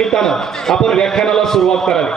निमित्तानं आपण व्याख्यानाला सुरुवात करावी।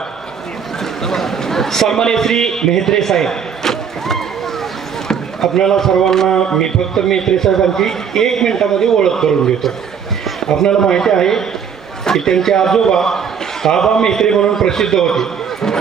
सन्माननीय श्री मेहत्रे साहेब, आपल्याला सर्वांना मी फक्त मेहत्रे साहेबांची 1 मिनिटामध्ये ओळख करून देतो। आपल्याला माहिती आहे की त्यांचे आजोबा आबा मेहत्रे म्हणून प्रसिद्ध होते।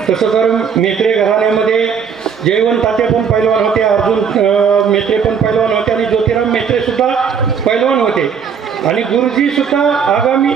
तसं तर मेहत्रे घराण्यामध्ये जयवंत तात्या पण पैलवान होते, अर्जुन मेहत्रे पण पैलवान होते आणि ज्योतिराम मेहत्रे सुद्धा पैलवान होते आणि गुरुजी सुद्धा आगामी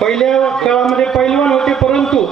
पहिल्या काळामध्ये पैलवान होते, परंतु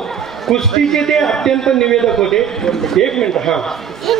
कुस्तीचे ते अत्यंत निवेदक होते। 1 मिनिट, हां,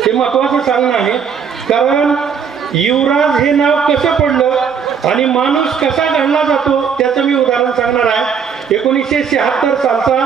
ते महत्त्वाचं सांगणं आहे, कारण युवराज हे नाव कसं पडलं आणि माणूस कसा घडला जातो त्याचं मी उदाहरण सांगणार आहे। 1976 सालचा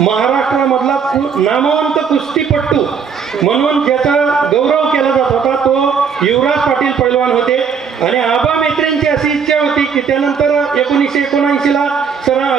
महाराष्ट्रामधला नामवंत कुस्तीपट्टू म्हणून ज्याचा गौरव केला जात होता तो युवराज पाटील पैलवान होते आणि आबा मेहत्रेंची अशी इच्छा होती की त्यानंतर 1979ला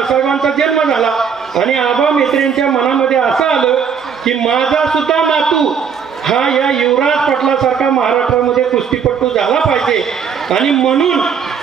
साहेबांचा जन्म झाला आणि आबा मेहत्रेंच्या मनामध्ये असं आलं की माझा सुद्धा नातू हा या युवराज पाटलासारखा महाराष्ट्रामध्ये कुस्तीपट्टू झाला पाहिजे आणि म्हणून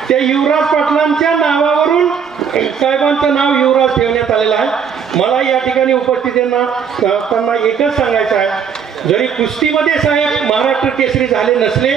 त्या युवराज पाटलांच्या नावावरून साहेबांचं नाव युवराज ठेवण्यात आलेलं आहे। मला या ठिकाणी उपस्थितांना त्यांना एकच सांगायचं आहे, जरी कुस्तीमध्ये साहेब महाराष्ट्र केसरी झाले नसले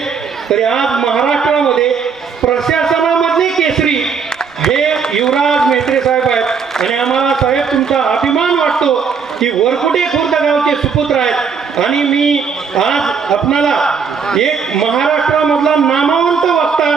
तरी आज महाराष्ट्रामध्ये प्रशासनामधले केसरी हे युवराज मेहत्रे साहेब आहेत आणि आम्हाला साहेब तुमचा अभिमान वाटतो की वरकुटे खुर्द गावचे सुपुत्र आहेत आणि मी आज आपणाला एक महाराष्ट्रामधला नामवंत वक्ता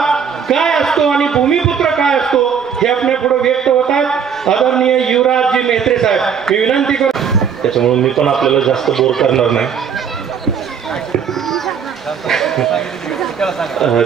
काय असतो आणि भूमिपुत्र काय असतो हे आपल्या पुढे व्यक्त होत आहेत। आदरणीय युवराजजी मेहत्रे साहेब, मी विनंती करतो। त्याच्यामुळे मी पण आपल्याला जास्त बोर करणार नाही।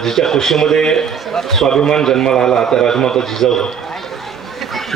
जिच्या खुशीमध्ये स्वाभिमान जन्माला आला त्या राजमाता जिजाऊ,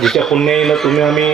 जिच्या पुण्याईनं तुम्ही आम्ही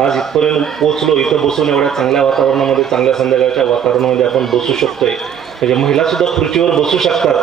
आज इथपर्यंत पोहोचलो, इथं बसून एवढ्या चांगल्या वातावरणामध्ये, चांगल्या संध्याकाळच्या वातावरणामध्ये आपण बसू शकतोय, म्हणजे महिला सुद्धा खुर्चीवर बसू शकतात।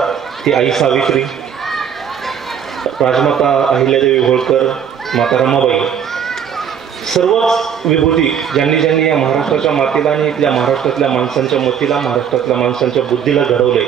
ती आई सावित्री, राजमाता अहिल्यादेवी होळकर, माता रमाबाई, सर्वच विभूती ज्यांनी ज्यांनी या महाराष्ट्राच्या मातेला आणि इथल्या महाराष्ट्रातल्या माणसांच्या मतीला, महाराष्ट्रातल्या माणसांच्या बुद्धीला घडवले,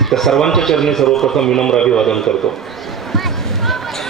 त्या सर्वांच्या चरणी सर्वप्रथम विनम्र अभिवादन करतो।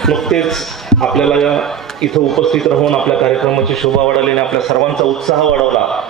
नुकतेच आपल्याला या इथं उपस्थित राहून आपल्या कार्यक्रमाची शोभा वाढवली आणि आपल्या सर्वांचा उत्साह वाढवला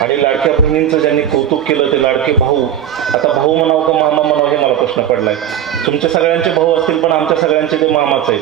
आणि लाडक्या बहिणींचं ज्यांनी कौतुक केलं ते लाडके भाऊ, आता भाऊ म्हणावं का मामा म्हणावं हे मला प्रश्न पडलाय। तुमच्या सगळ्यांचे भाऊ असतील पण आमच्या सगळ्यांचे ते मामाच आहेत।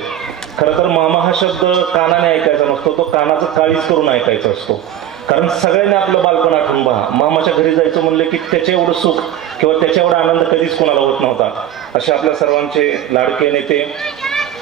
खरं तर मामा हा शब्द कानाने ऐकायचा नसतो, तो कानाचं काळीज करून ऐकायचा असतो, कारण सगळ्यांनी आपलं बालपण आठवून पहा। मामाच्या घरी जायचं म्हणलं की त्याच्या एवढं सुख किंवा त्याच्या एवढा आनंद कधीच कोणाला होत नव्हता। असे आपल्या सर्वांचे लाडके नेते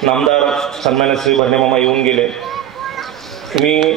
नामदार सन्मान्य श्री भरणे मामा येऊन गेले। मी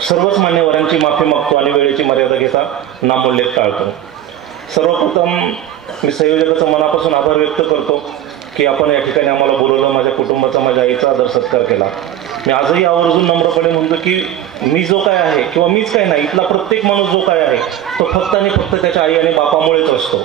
सर्वच मान्यवरांची माफी मागतो आणि वेळेची मर्यादा घेता नामोल्लेख टाळतो। सर्वप्रथम मी संयोजकाचा मनापासून आभार व्यक्त करतो की आपण या ठिकाणी आम्हाला बोलवलं, माझ्या कुटुंबाचा, माझ्या आईचा आदर सत्कार केला। मी आजही आवर्जून नम्रपणे म्हणतो की मी जो काय आहे किंवा मीच काय नाही, इथला प्रत्येक माणूस जो काय आहे तो फक्त आणि फक्त त्याच्या आई आणि बापामुळेच असतो।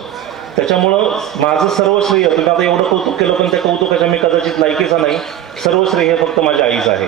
त्याच्यामुळं माझं सर्व श्रेय, तुम्ही आता एवढं कौतुक केलं पण त्या कौतुकाच्या मी कदाचित लायकीचा नाही, सर्व श्रेय हे फक्त माझ्या आईचं आहे।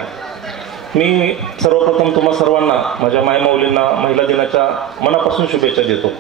मी सर्वप्रथम तुम्हा सर्वांना, माझ्या मायमाऊलींना महिला दिनाच्या मनापासून शुभेच्छा देतो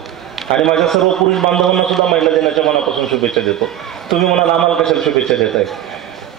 आणि माझ्या सर्व पुरुष बांधवांना सुद्धा महिला दिनाच्या मनापासून शुभेच्छा देतो। तुम्ही म्हणाल आम्हाला कशाला शुभेच्छा देताय,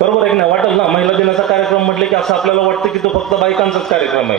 बरोबर आहे ना? वाटेल ना, महिला दिनाचा कार्यक्रम म्हटले की असं आपल्याला वाटतं की तो फक्त बायकांचाच कार्यक्रम आहे।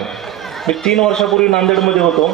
मी 3 वर्षापूर्वी नांदेडमध्ये होतो,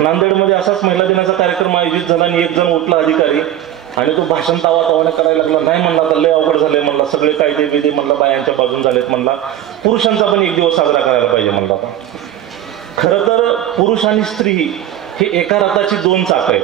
नांदेडमध्ये असाच महिला दिनाचा कार्यक्रम आयोजित झाला आणि एक जण उठला अधिकारी आणि तो भाषण तावाने करायला लागला। नाही म्हणला, तर लय अवघड झाले म्हणला, सगळे कायदे बिदे म्हणला बायांच्या बाजून झालेत म्हणला, पुरुषांचा पण एक दिवस साजरा करायला पाहिजे म्हणला। खरं तर पुरुष आणि स्त्री हे एका रथाची 2 चाक आहेत।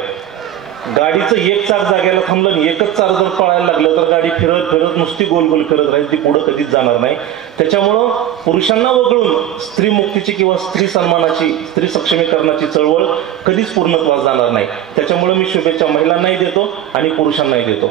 गाडीचं एक चाक जाग्याला थांबलं आणि एकच चाक जर पळायला लागलं तर गाडी फिरत फिरत नुसती गोल गोल फिरत राहील, ती पुढं कधीच जाणार नाही। त्याच्यामुळं पुरुषांना वगळून स्त्री मुक्तीची किंवा स्त्री सन्मानाची, स्त्री सक्षमीकरणाची चळवळ कधीच पूर्णत्वास जाणार नाही। त्याच्यामुळे मी शुभेच्छा महिलांनाही देतो आणि पुरुषांनाही देतो।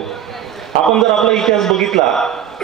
आपण जर आपला इतिहास बघितला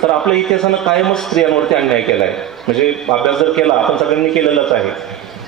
तर आपल्या इतिहासानं कायमच स्त्रियांवरती अन्याय केलाय, म्हणजे अभ्यास जर केला, आपण सगळ्यांनी केलेलाच आहे।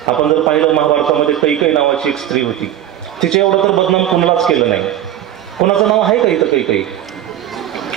आपण जर पाहिलं महाभारतामध्ये कैकई नावाची एक स्त्री होती, तिचे एवढं तर बदनाम कुणालाच केलं नाही। कोणाचं नाव आहे का इथं कैकई?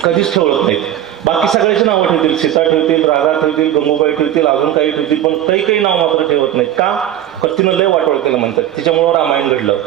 कधीच ठेवत नाहीत। बाकी सगळ्याची नावं ठेवतील, सीता ठेवतील, राधा ठेवतील, गंगूबाई ठेवतील, अजून काही ठेवतील, पण कैकई नाव मात्र ठेवत नाहीत का? तिनं लय वाटोळ केलं म्हणतात, तिच्यामुळं रामायण घडलं।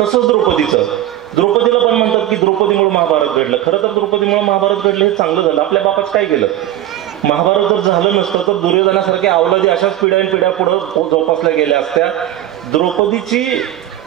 तसंच द्रौपदीला पण म्हणतात की द्रौपदीमुळे महाभारत घडलं। खरं तर द्रौपदीमुळे महाभारत घडलं हे चांगलं झालं, आपल्या बापाच काय केलं? महाभारत जर झालं नसतं तर दुर्योधनासारख्या अवलादी अशाच पिढ्यानपिढ्या पुढं जोपासल्या गेल्या असत्या. द्रौपदीची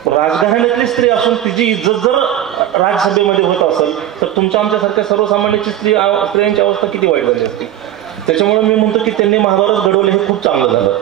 राजघराण्यातली स्त्री असून तिची इज्जत जर राज्यसभेमध्ये होत असेल तर तुमच्या आमच्यासारख्या सर्वसामान्याची स्त्रियांची अवस्था किती वाईट झाली असती. त्याच्यामुळे मी म्हणतो की त्यांनी महाभारत घडवलं हे खूप चांगलं झालं.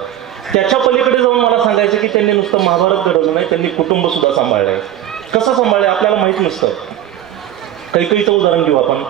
त्याच्या पलीकडे जाऊन मला सांगायचं की त्यांनी नुसतं महाभारत घडवलं नाही, त्यांनी कुटुंब सुद्धा सांभाळलंय. कसं सांभाळलंय आपल्याला माहित नसतं. कैकेयीचं उदाहरण घेऊ आपण.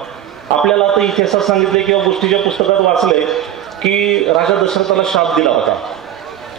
आपल्याला आता इतिहासात सांगितले किंवा गोष्टीच्या पुस्तकात वाचलंय की राजा दशरथाला शाप दिला होता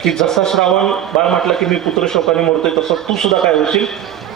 की जसा श्रावण बाळ म्हटलं की मी पुत्रशोकाने मरतोय तसं तू सुद्धा काय होशील,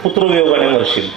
पुत्रवियोगाने मरशील.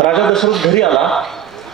राजा दशरथ घरी आला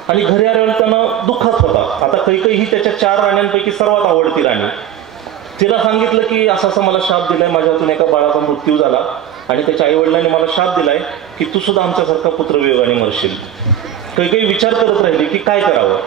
आणि घरी आल्यावर त्यानं दुःखात होता. आता कैकेयी ही त्याच्या 4 राण्यांपैकी सर्वात आवडती राणी. तिला सांगितलं की असं असं मला शाप दिलाय, माझ्या हातून एका बाळाचा मृत्यू झाला आणि त्याच्या आईवडिलांनी मला शाप दिलाय की तू सुद्धा आमच्यासारखा पुत्रवियोगाने मरशील. कैकेयी विचार करत राहिली की काय करावं.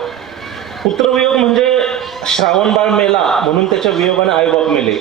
पुत्रवियोग म्हणजे श्रावण बाळ मेला म्हणून त्याच्या वियोगाने आईबाप मेले.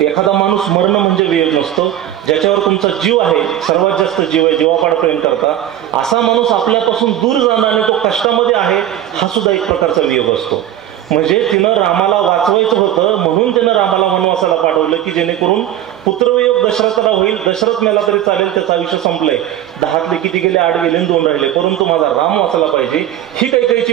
एखादा माणूस मरणं म्हणजे वियोग नसतो. ज्याच्यावर तुमचा जीव आहे, सर्वात जास्त जीव आहे, जीवापाड प्रेम करता, असा माणूस आपल्यापासून दूर जाणं आणि तो कष्टामध्ये आहे हा सुद्धा एक प्रकारचा वियोग असतो. म्हणजे तिनं रामाला वाचवायचं होतं म्हणून तिनं रामाला वनवासाला पाठवलं की जेणेकरून पुत्रवियोग दशरथाला होईल. दशरथ मेला तरी चालेल, त्याचं आयुष्य संपलंय. 10तले किती गेले, 8 गेले आणि 2 राहिले, परंतु माझा राम वाचायला पाहिजे ही कैकेयीची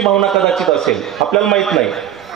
भावना कदाचित असेल, आपल्याला माहित नाही.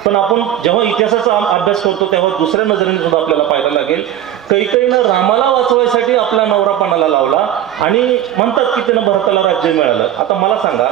पण आपण जेव्हा इतिहासाचा अभ्यास करतो तेव्हा दुसऱ्या नजरेने सुद्धा आपल्याला पाहायला लागेल. कैकेयीनं रामाला वाचवायसाठी आपला नवरा पणाला लावला आणि म्हणतात की त्यानं भरताला राज्य मिळालं. आता मला सांगा,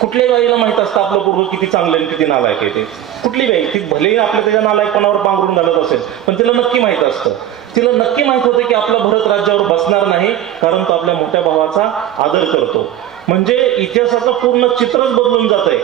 कुठल्याही बाईला माहित असतं आपलं पूर्व किती चांगलं आणि किती नालायक आहे ते. कुठली बाई ती भलेही आपल्या त्याच्या नालायकपणावर पांघरून घालत असेल पण तिला नक्की माहित असतं. तिला नक्की माहित होतं की आपला भरत राज्यावर बसणार नाही कारण तो आपल्या मोठ्या भावाचा आदर करतो. म्हणजे इतिहासाचं पूर्ण चित्रच बदलून जात आहे.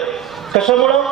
कशामुळं?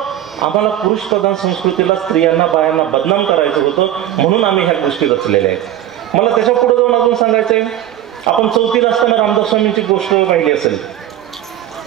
आम्हाला पुरुष प्रधान संस्कृतीला स्त्रियांना बायांना बदनाम करायचं होतं म्हणून आम्ही ह्या गोष्टी रचलेल्या आहेत. मला त्याच्या पुढे जाऊन अजून सांगायचंय. आपण 4थीला असताना रामदास स्वामींची गोष्ट पाहिली असेल,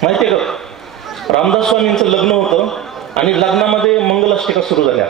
माहितीये का? रामदास स्वामींचं लग्न होतं आणि लग्नामध्ये मंगलाष्टिका सुरू झाल्या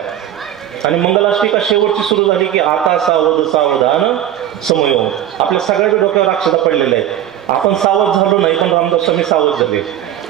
आणि मंगलाष्टिका शेवटची सुरू झाली की आता सावध सावधान समयो. आपल्या सगळ्या डोक्यावर अक्षता पडलेल्या आहेत. आपण सावध झालो नाही पण रामदास स्वामी सावध झाले.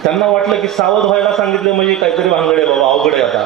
त्यांना वाटलं की सावध व्हायला सांगितलं म्हणजे काहीतरी भानगड आहे बाबा, अवघड आहे आता.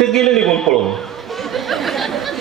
ते गेले निघून पळून.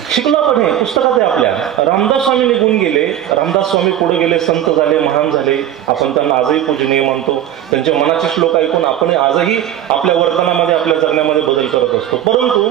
शिकलो आपण, हे पुस्तकात आहे आपल्या. रामदास स्वामी निघून गेले, रामदास स्वामी पुढे गेले, संत झाले, महान झाले. आपण त्यांना आजही पूजनीय मानतो. त्यांच्या मनाचे श्लोक ऐकून आपण आजही आपल्या वर्तनामध्ये आपल्या जगण्यामध्ये बदल करत असतो. परंतु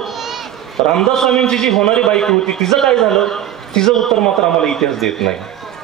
रामदास स्वामींची जी होणारी बायको होती तिचं काय झालं, तिचं उत्तर मात्र आम्हाला इतिहास देत नाही.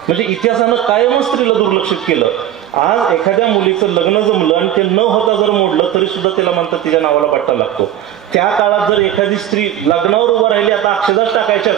म्हणजे इतिहासानं कायमच स्त्रीला दुर्लक्षित केलं. आज एखाद्या मुलीचं लग्न जमलं आणि ते न होता जर मोडलं तरी सुद्धा तिला म्हणतात तिच्या नावाला पट्टा लागतो. त्या काळात जर एखादी स्त्री लग्नावर उभं राहिली, आता अक्षदाच टाकायच्या,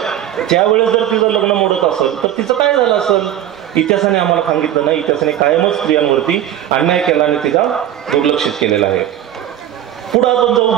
त्यावेळेस जर तिचं लग्न मोडत असेल तर तिचं काय झालं असेल? इतिहासाने आम्हाला सांगितलं नाही. इतिहासाने कायमच स्त्रियांवरती अन्याय केला आणि तिला दुर्लक्षित केलेला आहे. पुढे आपण जाऊ.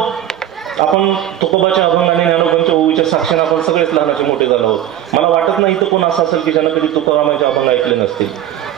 आपण तुकोबाच्या अभंग आणि ज्ञानोबांच्या ओवीच्या साक्षीने आपण सगळेच लहानाचे मोठे झालो आहोत. मला वाटत नाही तर कोण असं असेल की ज्यानं कधी तुकारामांचे अभंग ऐकले नसतील.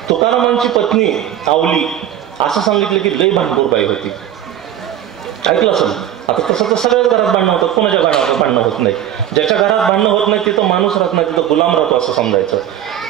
तुकारामांची पत्नी आवली असं सांगितलं की लई भांडखोर बाई होती. ऐकलं असेल. आता तसं तर सगळ्याच घरात भांडणं होतात, कोणाच्या घरात भांडणं होत नाही. ज्याच्या घरात भांडणं होत नाही तिथं माणूस राहत नाही, तिथं गुलाम राहतो असं समजायचं.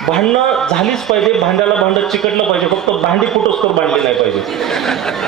भांडणं झालीच पाहिजे, भांड्याला भांडत चिकटलं पाहिजे, फक्त भांडी फुटोस तर भांडली नाही पाहिजे.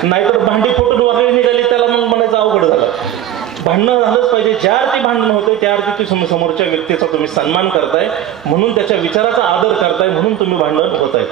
नाहीतर भांडी फुटून वगैरे निघाली त्याला मग म्हणायचं अवघड झालं. भांडणं झालंच पाहिजे. ज्या अर्थी भांडणं होते त्या अर्थी तुम्ही समोरच्या व्यक्तीचा तुम्ही सन्मान करताय, म्हणून त्याच्या विचाराचा आदर करताय, म्हणून तुम्ही भांडण होत आहे.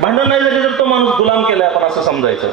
भांडण नाही झाले तर तो माणूस गुलाम केलाय आपण असं समजायचं.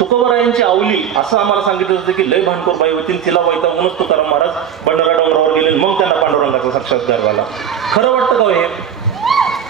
तुकोबारायांची आवली असं आम्हाला सांगितलं होतं की लय भांडखोर बाई होती, तिला वैतागूनच तुकाराम महाराज भंडारा डोंगरावर गेले, मग त्यांना पांडुरंगाचा साक्षात्कार झाला. खरं वाटतं का हे?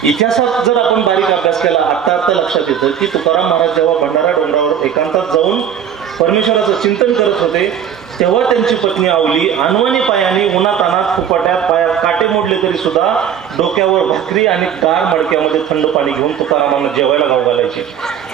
इतिहासात जर आपण बारीक अभ्यास केला आता लक्षात येतं की तुकाराम महाराज जेव्हा भंडारा डोंगरावर एकांतात जाऊन परमेश्वराचं चिंतन करत होते तेव्हा त्यांची पत्नी आवली अनवाणी पायाने उन्हातानात फुपाट्यात पायात काटे मोडले तरी सुद्धा डोक्यावर भाकरी आणि गार मडक्यामध्ये थंड पाणी घेऊन तुकारामांना जेवायला गाव घालायची.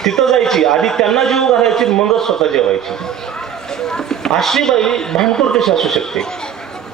तिथं जायची, आधी त्यांना जीव घालायची, मगच स्वतः जेवायची. अशी बाई भांडखोर कशी असू शकते?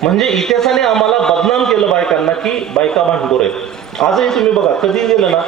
म्हणजे इतिहासाने आम्हाला बदनाम केलं बायकांना की बायका भांडखोर आहेत. आजही तुम्ही बघा, कधी गेलं ना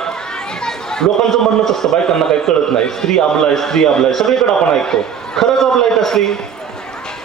लोकांचं म्हणणंच असतं बायकांना काही कळत नाही, स्त्री आबलाय, स्त्री आबलाय, सगळीकडे आपण ऐकतो. खरंच आबलाय असली?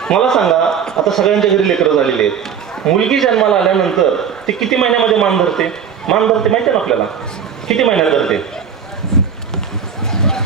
मला सांगा, आता सगळ्यांच्या घरी लेकरं झालेली आहेत. मुलगी जन्माला आल्यानंतर ती किती महिन्यामध्ये मान धरते? मान धरते माहिती आहे ना आपल्याला? किती महिन्यात धरते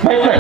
माहित नाही?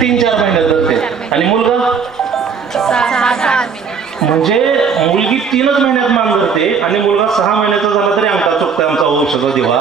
3-4 महिन्यात धरते. आणि मुलगा म्हणजे मुलगी 3च महिन्यात मान धरते आणि मुलगा 6 महिन्याचा झाला तरी अंगठा चुकतोय आमचा वंशाचा दिवा.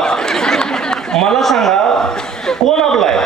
मला सांगा कोण आपला आहे?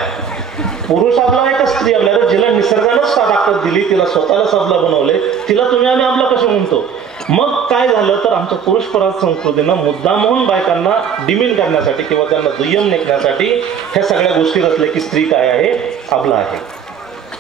पुरुष आपला आहे का स्त्री आपला आहे? जिला निसर्गानंच ताकद दिली, तिला स्वतःला सबला बनवले, तिला तुम्ही आम्ही आपला कसं म्हणतो? मग काय झालं तर आमच्या पुरुषपराध संस्कृतीनं मुद्दामहून बायकांना डिमीन करण्यासाठी किंवा त्यांना दुय्यम नेकण्यासाठी ह्या सगळ्या गोष्टी रचल्या की स्त्री काय आहे, आपला आहे.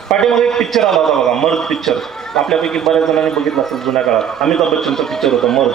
पाठीमागे एक पिक्चर आला होता बघा, मर्द पिक्चर. आपल्यापैकी बऱ्याच जणांनी बघितलं असेल जुन्या काळात. अमिताभ बच्चनचा पिक्चर होता मर्द.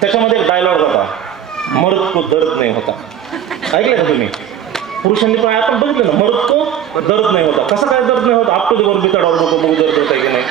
त्याच्यामध्ये एक डायलॉग होता, मर्द को दर्द नाही होता. ऐकलं का तुम्ही? पुरुषांनी पण आपण बघितलं ना, मर्द को दर्द नाही होता. कसं काय दर्द नाही होता? आपटो दिवस बिताडावर डोकं बघू दर्द होत आहे की नाही?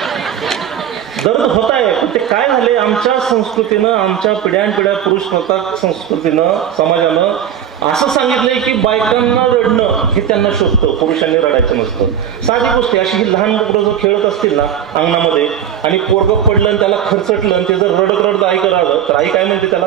दर्द होत आहे. पण ते काय झाले, आमच्या संस्कृतीनं, आमच्या पिढ्यानपिढ्या पुरुष प्रधान संस्कृतीनं, समाजानं असं सांगितलंय की बायकांना रडणं हे त्यांना शोभतं, पुरुषांनी रडायचं नसतं. साधी गोष्ट अशी ही लहान मुलं जर खेळत असतील ना अंगणामध्ये आणि पोरगं पडलं आणि त्याला खरचटलं आणि ते जर रडत रडत आई राहिलं तर आई काय म्हणते त्याला?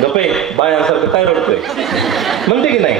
गप्पे बायांसारखं काय रडतोय म्हणते की नाही?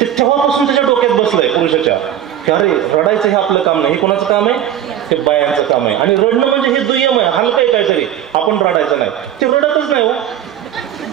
ते तेव्हापासून त्याच्या डोक्यात बसलंय पुरुषाच्या की अरे रडायचं हे आपलं काम नाही, हे कोणाचं काम आहे? ते बायांचं काम आहे. आणि रडणं म्हणजे हे दुय्यम आहे, हलकं आहे काहीतरी, आपण रडायचं नाही. ते रडतच नाही हो.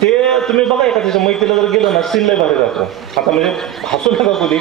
ते तुम्ही बघा एका त्याच्या मैत्रीला जर गेलं ना सीन लय भारी जातो. आता म्हणजे हसू नका कुणी,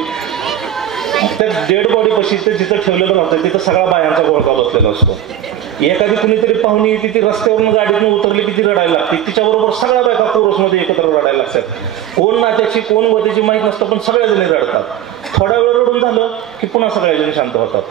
त्या डेड बॉडी पशी ते जिथं ठेवलेलं राहतं तिथं सगळा बायांचा घोळका बसलेला असतो. एखादी कुणीतरी पाहुणी येते, ती रस्त्यावरून गाडीतून उतरली की ती रडायला लागते. तिच्याबरोबर सगळ्या बायका कोरसमध्ये एकत्र रडायला लागतात. कोण नात्याची कोण वतेची माहीत नसतं, पण सगळ्याजणी रडतात. थोड्या वेळ रडून झालं की पुन्हा सगळ्याजणी शांत होतात.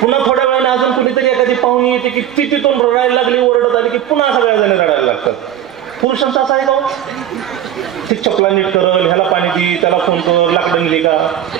पुन्हा थोड्या वेळाने अजून कुणीतरी एखादी पाहुणी येते की ती तिथून रडायला लागली, ओरडत आली की पुन्हा सगळ्याजणी रडायला लागतात. पुरुषांचं असं आहे का? ती चपला नीट करल, ह्याला पाणी दे, त्याला फोन कर, लाकडं निघली का,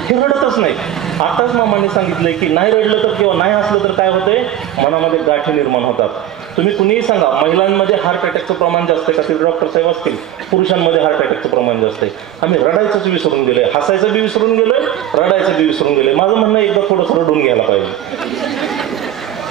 हे रडतच नाही. आताच मामाने सांगितलंय की नाही रडलं तर किंवा नाही असलं तर काय होतंय, मनामध्ये गाठी निर्माण होतात. तुम्ही कुणीही सांगा, महिलांमध्ये हार्ट अटॅकचं प्रमाण जास्त आहे का? ते डॉक्टर साहेब असतील. पुरुषांमध्ये हार्ट अटॅकचं प्रमाण जास्त आहे. आम्ही रडायचंच विसरून गेलोय, हसायचं बी विसरून गेलोय, रडायचं बी विसरून गेलोय. माझं म्हणणं एकदा थोडंसं रडून घ्यायला पाहिजे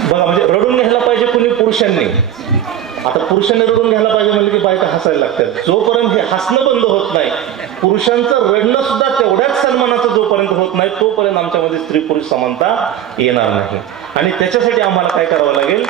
बघा. म्हणजे रडून घ्यायला पाहिजे कुणी? पुरुषांनी. आता पुरुषांनी रडून घ्यायला पाहिजे म्हणजे की बायका हसायला लागतात. जोपर्यंत हे हसणं बंद होत नाही, पुरुषांचं रडणं सुद्धा तेवढ्याच सन्मानाचं जोपर्यंत होत नाही, तोपर्यंत आमच्यामध्ये स्त्री पुरुष समानता येणार नाही. आणि त्याच्यासाठी आम्हाला काय करावं लागेल?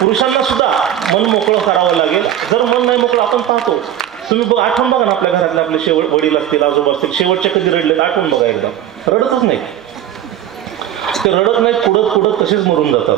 पुरुषांना सुद्धा मन मोकळं करावं लागेल. जर मन नाही मोकळं, आपण पाहतो, तुम्ही आठवण बघा ना, आपल्या घरातले आपले वडील असतील, आजोबा असतील, शेवटच्या कधी रडलेत आठवण बघा एकदा. रडतच नाही ते, रडत नाही, कुडत कुडत तसेच मरून जातात.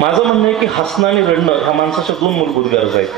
माझं म्हणणं आहे की हसणं आणि रडणं ह्या माणसाच्या 2 मूलभूत गरज आहेत.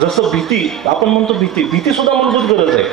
जसं भीती, आपण म्हणतो भीती सुद्धा मूलभूत गरज आहे.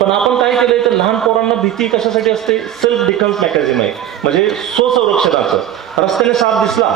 पण आपण काय केलंय तर लहान पोरांना भीती कशासाठी असते? सेल्फ डिफेन्स मेकॅनिझम आहे, म्हणजे स्वसंरक्षणाचं. रस्त्याने साप दिसला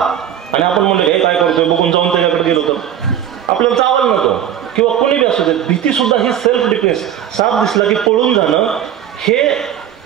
आणि आपण म्हणलं हे काय करतोय बघून जाऊन त्याच्याकडे गेलो तर आपल्याला चावल नको, किंवा कोणी बी असू दे, भीती सुद्धा ही सेल्फ डिफेन्स. साप दिसला की पळून जाणं हे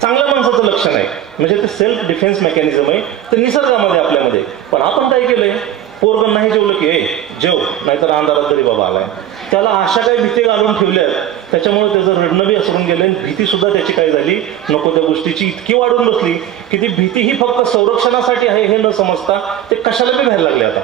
चांगल्या माणसाचं लक्षण आहे, म्हणजे ते सेल्फ डिफेन्स मेकॅनिझम आहे. ते निसर्गामध्ये आपल्यामध्ये. पण आपण काय केलंय, पोरगण नाही जेवलं की हे जेव, नाहीतर अंधारात तरी बाबा आलाय. त्याला अशा काही भीती घालून ठेवल्यात, त्याच्यामुळे त्याचं रडणं बी असरून गेलं. भीती सुद्धा त्याची काय झाली, नको त्या गोष्टीची इतकी वाढून बसली की ती भीती ही फक्त संरक्षणासाठी आहे हे न समजता ते कशाला बी व्हायला लागले. आता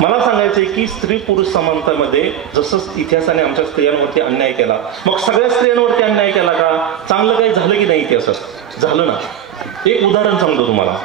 मला सांगायचंय की स्त्री पुरुष समानतेमध्ये जसं इतिहासाने आमच्या स्त्रियांवरती अन्याय केला, मग सगळ्या स्त्रियांवरती अन्याय केला का? चांगलं काही झालं की नाही इतिहासात? झालं ना. एक उदाहरण सांगतो तुम्हाला.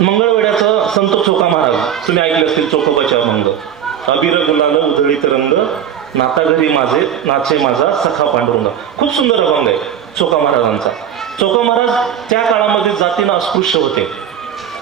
मंगळवेड्याचं संत चोखा महाराज, तुम्ही ऐकले असतील, चोखोबाचे अभंग. अबीर गुलाल उधळीत रंग, नाता घरी माझे नाचे माझा सखा पांडुरंग. खूप सुंदर अभंग आहे चोखा महाराजांचा. चोखा महाराज त्या काळामध्ये जातीनं अस्पृश्य होते.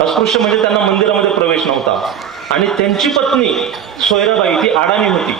अस्पृश्य म्हणजे त्यांना मंदिरामध्ये प्रवेश नव्हता. आणि त्यांची पत्नी सोयराबाई ती अडाणी होती,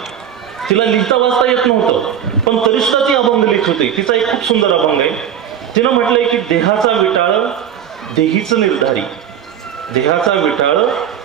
तिला लिहिता वाचता येत नव्हतं, पण तरी सुद्धा ती अभंग लिहित होती. तिचा एक खूप सुंदर अभंग आहे. तिनं म्हटलंय की देहाचा विटाळ देहीच निर्धारी, देहाचा विटाळ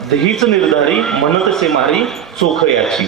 देहीच निर्धारी, म्हणतसे मारी चोख याची.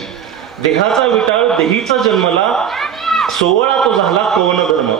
देहाचा विटाळ देहीचा जन्मला, सोवळा तो झाला कवन धर्म.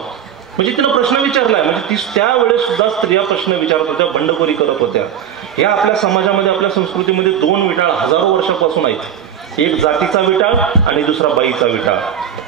म्हणजे तिनं प्रश्न विचारलाय, म्हणजे ती त्यावेळेस सुद्धा स्त्रिया प्रश्न विचारत होत्या, बंडखोरी करत होत्या. या आपल्या समाजामध्ये, आपल्या संस्कृतीमध्ये 2 विटाळ हजारो वर्षापासून आहेत. एक जातीचा विटाळ आणि दुसरा बाईचा विटाळ.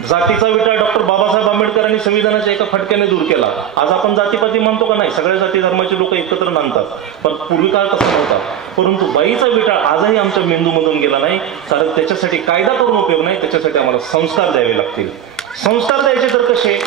जातीचा विटाळ डॉक्टर बाबासाहेब आंबेडकरांनी संविधानाच्या एका फटक्याने दूर केला. आज आपण जातीपाती मानतो का? नाही, सगळ्या जाती धर्माचे लोक एकत्र नांदतात, पण पूर्वी काळ तसा नव्हता. परंतु बाईचा विटाळ आजही आमच्या मेंदूमधून गेला नाही, कारण त्याच्यासाठी कायदा करून उपयोग नाही, त्याच्यासाठी आम्हाला संस्कार द्यावे लागतील. संस्कार द्यायचे तर कसे?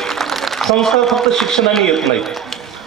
संस्कार फक्त शिक्षणाने येत नाहीत.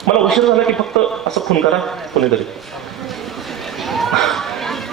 मला उशीर झाला की फक्त असं खून करा कोणीतरी.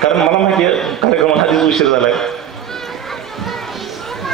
कारण मला माहिती आहे कार्यक्रमाला आधीच उशीर झालाय.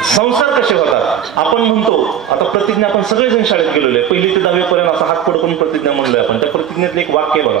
संस्कार कसे होतात आपण म्हणतो. आता प्रतिज्ञा आपण सगळेजण शाळेत गेलेलो आहे. 1ली ते 10वी पर्यंत असा हात पडकून प्रतिज्ञा म्हणलोय आपण. त्या प्रतिज्ञेतलं एक वाक्य बघा,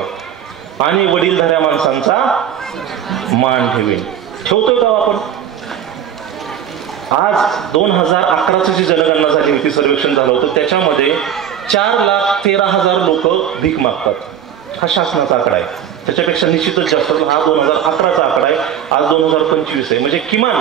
आणि वडीलधाऱ्या माणसांचा मान ठेवीन. ठेवतोय का आपण? आज 2011ची जी जनगणना झाली होती, सर्वेक्षण झालं होतं, त्याच्यामध्ये 4,13,000 लोक भीक मागतात. हा शासनाचा आकडा आहे. त्याच्यापेक्षा निश्चितच जास्त. हा 2011चा आकडा आहे. आज 2025 आहे. म्हणजे किमान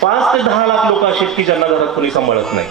5 ते 10 लाख लोक असे की ज्यांना घरात कोणी सांभाळत नाही.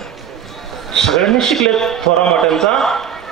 सगळ्यांनी शिकलेत थोरा मोठ्यांचा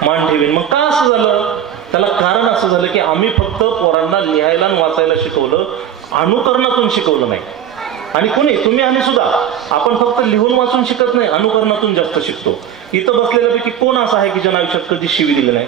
मान ठेवीन. मग का असं झालं? त्याला कारण असं झालं की आम्ही फक्त पोरांना लिहायला आणि वाचायला शिकवलं, अनुकरणातून शिकवलं नाही. आणि कोणी, तुम्ही आणि सुद्धा, आपण फक्त लिहून वाचून शिकत नाही, अनुकरणातून जास्त शिकतो. इथं बसलेल्यापैकी कोण असा आहे की ज्यानं आयुष्यात कधी शिवी दिली नाही?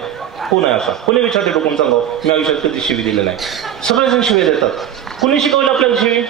कोण आहे असा? कोणी विचारते डोकून सांगावं, मी आयुष्यात कधी शिवी दिली नाही? सगळेजण शिवी देतात. कुणी शिकवली आपल्याला शिवी?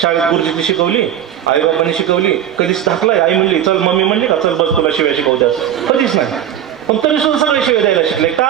शाळेत गुरुजींनी शिकवली, आईबाबांनी शिकवली, कधीच टाकलाय? आई म्हणली चल, मम्मी म्हणली का चल बस तुला शिव्या शिकवत्यास? कधीच नाही. पण तरी सुद्धा सगळे शिव्या द्यायला शिकले. का?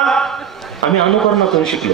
आम्ही अनुकरणातून शिकलो.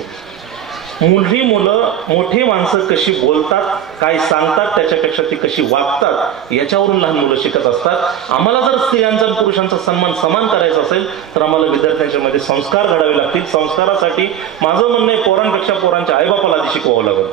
मुलं, मोठी माणसं कशी बोलतात, काय सांगतात, त्याच्यापेक्षा ती कशी वागतात याच्यावरून लहान मुलं शिकत असतात. आम्हाला जर स्त्रियांचा पुरुषांचा सन्मान समान करायचा असेल तर आम्हाला विद्यार्थ्यांच्या मध्ये संस्कार घडावे लागतील. संस्कारासाठी माझं म्हणणं आहे, पोरांपेक्षा पोरांच्या आईबापाला आधी शिकवावं लागेल.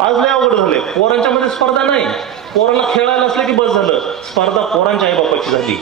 आज लय अवघड झाले. पोरांच्या मध्ये स्पर्धा नाही. पोरांना खेळायला असले की बस झालं. स्पर्धा पोरांच्या आईबापाची झाली.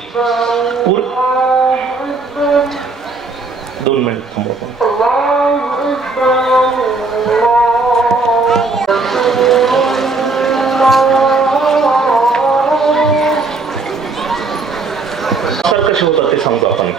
2 मिनिट थांबवा. कसे होतात ते सांगतो आपण.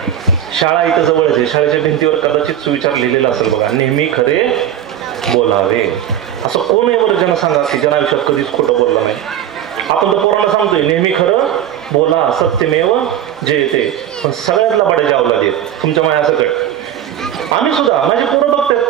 शाळा इथं जवळच आहे. शाळेच्या भिंतीवर कदाचित सुविचार लिहिलेला असेल बघा, नेहमी खरे बोलावे. असं कोण आहे बरं ज्यांना सांगा की ज्यांना आयुष्यात कधीच खोटं बोललं नाही? आपण तर पोरांना सांगतोय नेहमी खरं बोला, सत्यमेव जयते. पण सगळ्यातला बड्याच्या अवलाद आहेत तुमच्या मायासकट. आम्ही सुद्धा, माझे पोरं बघतात,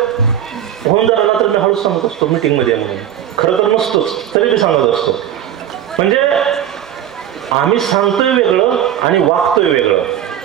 होऊन झाला तर मी हळूच सांगत असतो मीटिंग मध्ये म्हणून. खरं तर नसतोच, तरी मी सांगत असतो. म्हणजे आम्ही सांगतोय वेगळं आणि वागतोय वेगळं.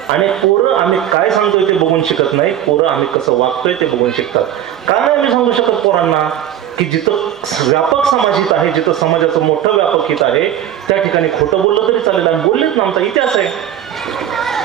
आणि पोरं आम्ही काय सांगतोय ते बघून शिकत नाही, पोरं आम्ही कसं वागतोय ते बघून शिकतात. का नाही आम्ही सांगू शकत पोरांना की जिथं व्यापक समाज हित आहे, जिथं समाजाचं मोठं व्यापक हित आहे, त्या ठिकाणी खोटं बोललं तरी चालेल. आणि बोललेच ना, आमचा इतिहास आहे.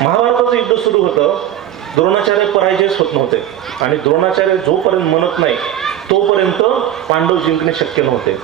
महाभारताचं युद्ध सुरू होतं, द्रोणाचार्य पराजयच होत नव्हते. आणि द्रोणाचार्य जोपर्यंत म्हणत नाही तोपर्यंत पांडव जिंकणे शक्य नव्हते.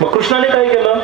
मग कृष्णाने काय केलं?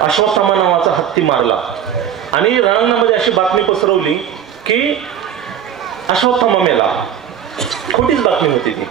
अश्वत्थामा नावाचा हत्ती मारला आणि रणांगणामध्ये अशी बातमी पसरवली की अश्वत्थामा मेला. खोटीच बातमी होती ती.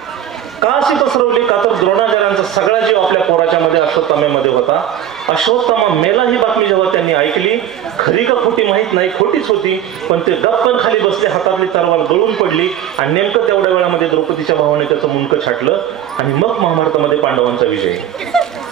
का अशी पसरवली? का तर द्रोणाचार्यांचा सगळा जीव आपल्या पोराच्या मध्ये अश्वत्थाम्यामध्ये होता. अश्वत्थामा मेला ही बातमी जेव्हा त्यांनी ऐकली, खरी का खोटी माहीत नाही, खोटीच होती, पण ते गप्पन खाली बसले, हातातली तलवार गळून पडली आणि नेमकं तेवढ्या वेळामध्ये द्रौपदीच्या भावाने त्याचं मुंडकं छाटलं आणि मग महाभारतामध्ये पांडवांचा विजय.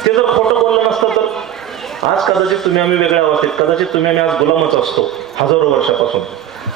ते जर खोटं बोललं नसतं तर आज कदाचित तुम्ही आम्ही वेगळ्या अवस्थेत, कदाचित तुम्ही आम्ही आज गुलामच असतो हजारो वर्षापासून.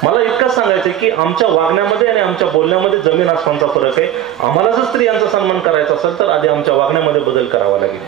मला इतकंच सांगायचं की आमच्या वागण्यामध्ये आणि आमच्या बोलण्यामध्ये जमीन आसमानचा फरक आहे. आम्हाला जर स्त्रियांचा सन्मान करायचा असेल तर आधी आमच्या वागण्यामध्ये बदल करावा लागेल.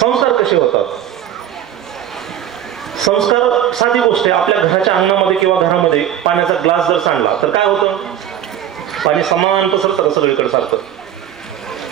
संस्कार कसे होतात? संस्कार साधी गोष्ट आहे. आपल्या घराच्या अंगणामध्ये किंवा घरामध्ये पाण्याचा ग्लास जर सांडला तर काय होतं? पाणी समान पसरतं का सगळीकडे सारखं?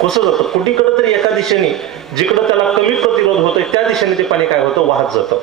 कसं जातं? कुठीकडे तरी एका दिशेने जिकडं त्याला कमी प्रतिरोध होतोय त्या दिशेने ते पाणी काय होतं? वाहत जातं.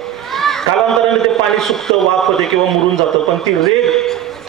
कालांतराने ते पाणी सुकतं, वाफ होते किंवा मुरून जातं, पण ती रेग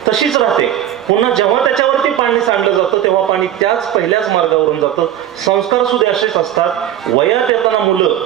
तशीच राहते. पुन्हा जेव्हा त्याच्यावरती पाणी सांडलं जातं तेव्हा पाणी त्याच पहिल्याच मार्गावरून जातं. संस्कार सुद्धा असेच असतात. वयात येताना मुलं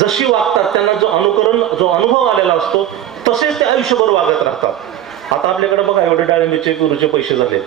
जशी वागतात, त्यांना जो अनुभव आलेला असतो तसेच ते आयुष्यभर वागत राहतात. आता आपल्याकडे बघा, एवढे डाळिंबीचे पेरूचे पैसे झाले.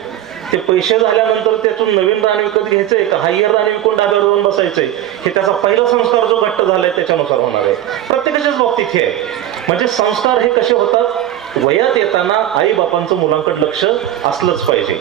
ते पैसे झाल्यानंतर त्यातून नवीन रान विकत घ्यायचंय का हायर रान विकून डाब्यावर जाऊन बसायचंय, हे त्याचा पहिला संस्कार जो घट्ट झालाय त्याच्यानुसार होणार आहे. प्रत्येकाच्याच बाबतीत हे आहे. म्हणजे संस्कार हे कसे होतात? वयात येताना आई बापांचं मुलांकडे लक्ष असलंच पाहिजे.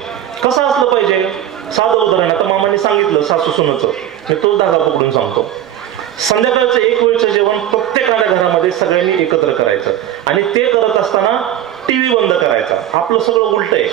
कसं असलं पाहिजे? साधं उदाहरण, आता मामाने सांगितलं सासू सुनेचं, मी तोच धागा पकडून सांगतो. संध्याकाळचं एक वेळचं जेवण प्रत्येकाच्या घरामध्ये सगळ्यांनी एकत्र करायचं आणि ते करत असताना टीव्ही बंद करायचा. आपलं सगळं उलट आहे.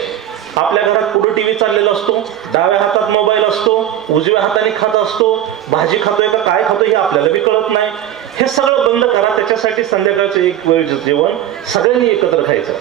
आपल्या घरात पुढे टीव्ही चाललेला असतो, डाव्या हातात मोबाईल असतो, उजव्या हाताने खात असतो, भाजी खातोय का काय खातोय हे आपल्याला बी कळत नाही. हे सगळं बंद करा. त्याच्यासाठी संध्याकाळचं एक वेळ जेवण सगळ्यांनी एकत्र खायचं.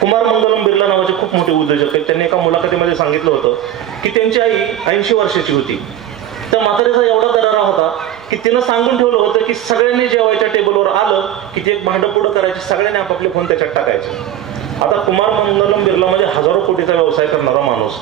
कुमार मंगलम बिर्ला नावाचे खूप मोठे उद्योजक आहेत. त्यांनी एका मुलाखतीमध्ये सांगितलं होतं की त्यांची आई 80 वर्षाची होती. त्या म्हातारीचा एवढा दरारा होता की तिनं सांगून ठेवलं होतं की सगळ्यांनी जेवायच्या टेबलवर आलं की ते एक भांडं पुढं करायचे, सगळ्यांनी आपापले फोन त्याच्यात टाकायचे. आता कुमार मंगलम बिर्लामध्ये हजारो कोटीचा व्यवसाय करणारा माणूस,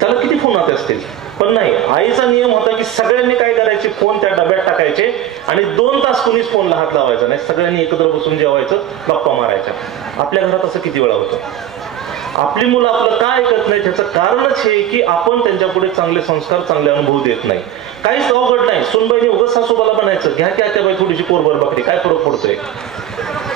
त्याला किती फोन आते असतील, पण नाही, आईचा नियम होता की सगळ्यांनी काय करायचे, फोन त्या डब्यात टाकायचे आणि 2 तास कोणीच फोनला हात लावायचा नाही, सगळ्यांनी एकत्र बसून जेवायचं, गप्पा मारायच्या. आपल्या घरात असं किती वेळा होतं? आपली मुलं आपलं काय ऐकत नाही त्याचं कारणच हे की आपण त्यांच्या पुढे चांगले संस्कार, चांगले अनुभव देत नाही. काहीच अवघड नाही, सुनबाईने उगाच सासूबाला बनायचं, घ्या की आत्याबाई थोडीशी कोरभर बकरी, काय फरक पडतोय?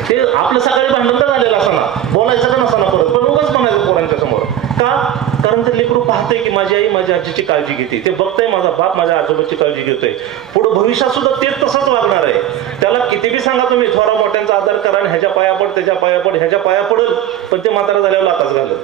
ते आपलं सकाळी भांडण तर झालेलं असताना, बोलायचं का नसताना परत, पण उगाच म्हणायचं पोरांच्या समोर का? कारण ते लेकरू पाहतंय की माझी आई माझ्या आजीची काळजी घेते, ते बघतंय माझा बाप माझ्या आजोबाची काळजी घेतोय, पुढे भविष्यात सुद्धा तेच तसंच वागणार आहे. त्याला किती बी सांगा तुम्ही थोरा मोठ्यांचा आदर करा आणि ह्याच्या पाया पड, त्याच्या पाया पड, ह्याच्या पाया पडल, पण ते म्हातारा झाल्यावर लाताच घालत.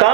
का?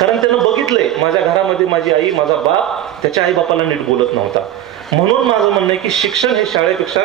कारण त्यानं बघितलंय माझ्या घरामध्ये माझी आई, माझा बाप त्याच्या आई बापाला नीट बोलत नव्हता. म्हणून माझं म्हणणं आहे की शिक्षण हे शाळेपेक्षा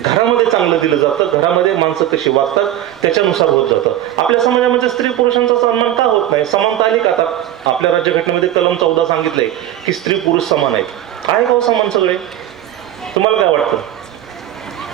घरामध्ये चांगलं दिलं जातं, घरामध्ये माणसं कशी वागतात त्याच्यानुसार होत जातं. आपल्या समाजामध्ये स्त्री पुरुषांचा सन्मान का होत नाही? समानता आली का? आता आपल्या राज्यघटनेमध्ये कलम 14 सांगितलंय की स्त्री पुरुष समान आहेत. आहे का समान सगळे? तुम्हाला काय वाटतं,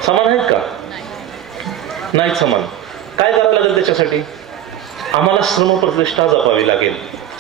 समान आहेत का? नाहीत समान. काय करावं लागेल त्याच्यासाठी? आम्हाला श्रमप्रतिष्ठा जपावी लागेल.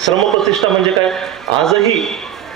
श्रमप्रतिष्ठा म्हणजे काय? आजही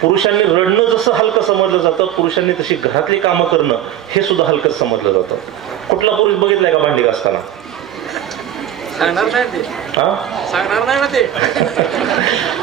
पुरुषांनी रडणं जसं हलकं समजलं जातं, पुरुषांनी तशी घरातली कामं करणं हे सुद्धा हलकं समजलं जातं. कुठला पुरुष बघितलाय का भांडी घासताना? सांगणार नाही ना ते.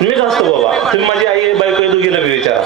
मी घासतो बाबा, तुम्ही माझी आई बायको दोघीला मी विचारा.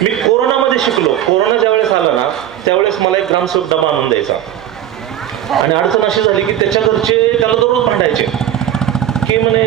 मी कोरोनामध्ये शिकलो. कोरोना ज्या वेळेस आला ना त्यावेळेस मला एक ग्रामसेवक डबा आणून द्यायचा आणि अडचण अशी झाली की त्याच्या घरचे त्याला दररोज भांडायचे की म्हणे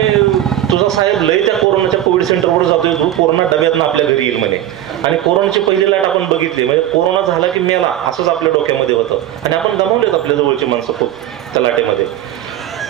तुझा साहेब लय त्या कोरोनाच्या कोविड सेंटरवर जातोय, तू कोरोना डब्यातनं आपल्या घरी येईल म्हणे. आणि कोरोनाची पहिली लाट आपण बघितली, म्हणजे कोरोना झाला की मेला असंच आपल्या डोक्यामध्ये होतं आणि आपण गमावलेत आपल्या जवळची माणसं खूप त्या लाटेमध्ये.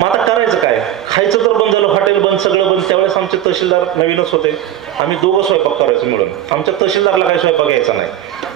मग आता करायचं काय? खायचं तर बंद झालं, हॉटेल बंद, सगळं बंद. त्यावेळेस आमचे तहसीलदार नवीनच होते, आम्ही दोघं स्वयंपाक करायचो मिळून. आमच्या तहसीलदारला काही स्वयंपाक यायचा नाही.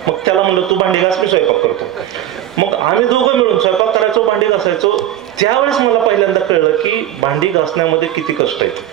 मग त्याला म्हणलं तू भांडी घास, मी स्वयंपाक करतो. मग आम्ही दोघं मिळून स्वयंपाक करायचो, भांडी घासायचो. त्यावेळेस मला पहिल्यांदा कळलं की भांडी घासण्यामध्ये किती कष्ट आहेत.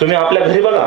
तुम्ही आपल्या घरी बघा,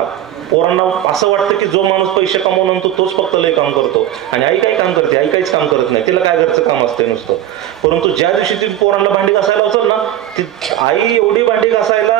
पोरांना असं वाटतं की जो माणूस पैसे कमवून आणतो तोच फक्त लय काम करतो आणि आई काय काम करते? आई काहीच काम करत नाही, तिला काय घरचं काम असतं नुसतं. परंतु ज्या दिवशी ती पोरांना भांडी घासायला असेल ना, ती आई एवढी भांडी घासायला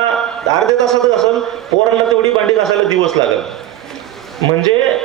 अर्ध्या तासातच असेल, पोरांना तेवढी भांडी घासायला दिवस लागेल. म्हणजे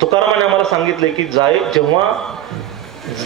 तुकारामाने आम्हाला सांगितले की जेव्हा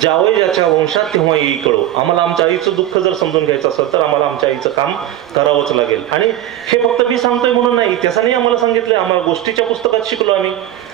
जावं ज्याच्या वंशात तेव्हा येई कळो. आम्हाला आमच्या आईचं दुःख जर समजून घ्यायचं असेल तर आम्हाला आमच्या आईचं काम करावंच लागेल. आणि हे फक्त मी सांगतोय म्हणून नाही, इतिहासाने आम्हाला सांगितलंय. आम्हाला गोष्टीच्या पुस्तकात शिकलो आम्ही.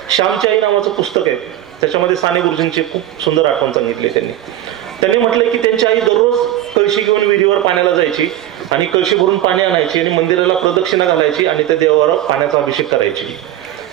श्यामची आई नावाचं पुस्तक आहे, त्याच्यामध्ये साने गुरुजींची खूप सुंदर आठवण सांगितली. त्यांनी म्हटलंय की त्यांची आई दररोज कळशी घेऊन विहिरीवर पाण्याला जायची आणि कळशी भरून पाणी आणायची आणि मंदिराला प्रदक्षिणा घालायची आणि त्या देवावर पाण्याचा अभिषेक करायची.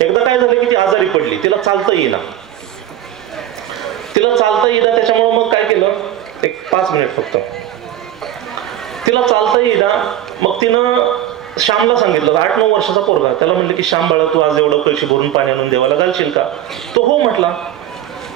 एकदा काय झालं की ती आजारी पडली, तिला चालता येईना. त्याच्यामुळे मग काय केलं, एक 5 मिनिट फक्त, तिला चालता येईना. मग तिनं श्यामला सांगितलं, 8-9 वर्षाचा पोरगा, त्याला म्हणलं की श्याम बाळा तू आज एवढं कळशी भरून पाणी आणून देवाला घालशील का? तो हो म्हटला.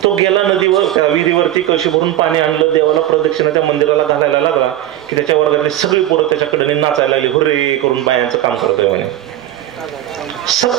तो गेला नदीवर, त्या विहिरीवरती कळशी भरून पाणी आणलं, देवाला प्रदक्षिणा त्या मंदिराला घालायला लागला की त्याच्या वर्गातली सगळी पोरं त्याच्याकडे नाचायला लागली, हुर्रे करून बायांचं काम करतोय म्हणे.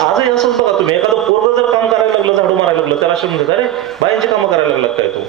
आजही असंच बघा तुम्ही, एखादं पोरं जर काम करायला लागलं, झाडू मारायला लागलं, त्याला असे म्हणतात अरे बायांची कामं करायला लागलात काय तू?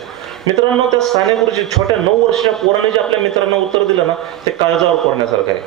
मित्रांनो, त्या साने गुरुजी छोट्या 9 वर्षाच्या पोराने जे आपल्या मित्रांना उत्तर दिलं ना, ते काळजावर पडण्यासारखं आहे.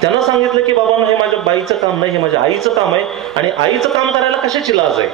त्यांना सांगितलं की बाबांनो, हे माझ्या बाईचं काम नाही, हे माझ्या आईचं काम आहे. आणि आईचं काम करायला कशाची लाज आहे?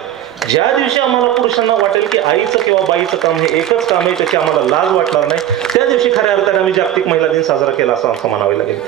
ज्या दिवशी आम्हाला पुरुषांना वाटेल की आईचं किंवा बाईचं काम हे एकच काम आहे, त्याची आम्हाला लाज वाटणार नाही, त्या दिवशी खऱ्या अर्थाने आम्ही जागतिक महिला दिन साजरा केला असं म्हणावे लागेल.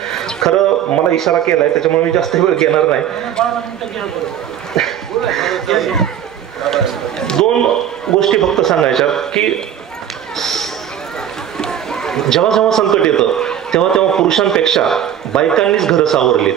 खरं मला इशारा केलाय त्याच्यामुळे मी जास्त वेळ घेणार नाही. 2 गोष्टी फक्त सांगायच्या की जेव्हा जेव्हा संकट येतं तेव्हा पुरुषांपेक्षा बायकांनीच घरं सावरलीत.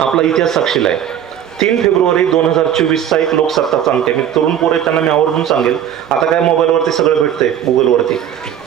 आपला इतिहास साक्षीला आहे. 3 फेब्रुवारी 2024चा एक लोकसत्ताचा अंक आहे. मी तरुण पोरे त्यांना मी आवर्जून सांगेल, आता काय मोबाईलवरती सगळं भेटतंय गुगलवरती.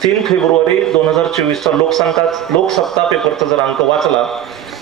3 फेब्रुवारी 2024चा लोकसत्ता पेपरचा जर अंक वाचला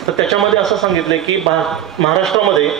तर त्याच्यामध्ये असं सांगितलंय की महाराष्ट्रामध्ये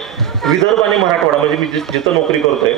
विदर्भ आणि मराठवाडा, म्हणजे मी जिथं नोकरी करतोय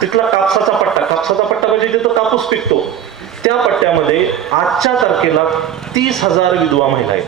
तिथला कापसाचा पट्टा म्हणजे जिथं कापूस पिकतो त्या पट्ट्यामध्ये आजच्या तारखेला 30,000 विधवा महिला आहेत.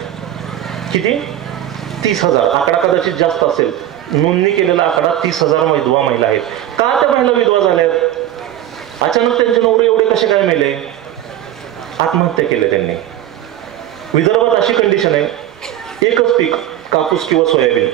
किती? 30,000. आकडा कदाचित जास्त असेल, नोंदणी केलेला आकडा 30,000 विधवा महिला आहेत. का त्या महिला विधवा झाल्यात? अचानक त्यांचे नवरे एवढे कसे काय मेले? आत्महत्या केल्या त्यांनी. विदर्भात अशी कंडिशन आहे, एकच पीक कापूस किंवा सोयाबीन,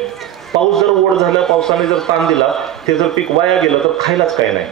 पाऊस जर ओढ झाला, पावसाने जर ताण दिला, ते जर पीक वाया गेलं तर खायलाच काय नाही.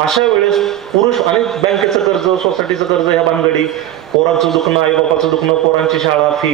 अशा वेळेस पुरुष आणि बँकेचं कर्ज, सोसायटीचं कर्ज, ह्या भानगडी, पोरांचं दुखणं, आईबापाचं दुखणं, पोरांची शाळा फी,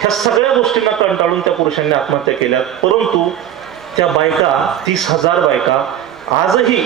ह्या सगळ्या गोष्टींना कंटाळून त्या पुरुषांनी आत्महत्या केल्या. परंतु त्या बायका, 30,000 बायका आजही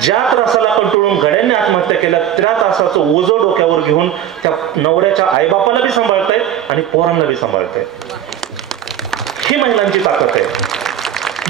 ज्या त्रासाला कंटाळून गड्यांनी आत्महत्या केल्या, त्या त्रासाचं ओझं डोक्यावर घेऊन त्या नवऱ्याच्या आईबापाला बी सांभाळतायत आणि पोरांना बी सांभाळतायत. ही महिलांची ताकद आहे.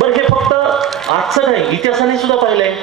बरं, हे फक्त आजचं नाही, इतिहासाने सुद्धा पाहिलंय.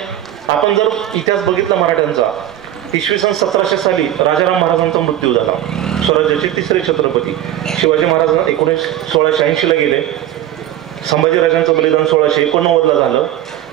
आपण जर इतिहास बघितला मराठ्यांचा, इसवी सन 1700 साली राजाराम महाराजांचा मृत्यू झाला. स्वराज्याचे तिसरे छत्रपती शिवाजी महाराज 1680 ला गेले. संभाजीराजांचं बलिदान 1689 ला झालं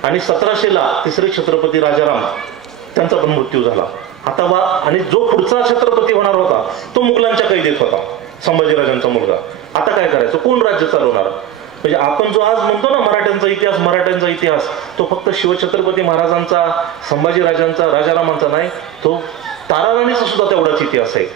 आणि 1700 तिसरे छत्रपती राजाराम त्यांचा पण मृत्यू झाला. आता आणि जो पुढचा छत्रपती होणार होता तो मुघलांच्या कैदेत होता, संभाजीराजांचा मुलगा. आता काय करायचं? कोण राज्य चालवणार? म्हणजे आपण जो आज म्हणतो ना मराठ्यांचा इतिहास, तो फक्त शिवछत्रपती महाराजांचा, संभाजीराजांचा, राजारामांचा नाही, तो ताराराणीचा सुद्धा तेवढाच इतिहास आहे.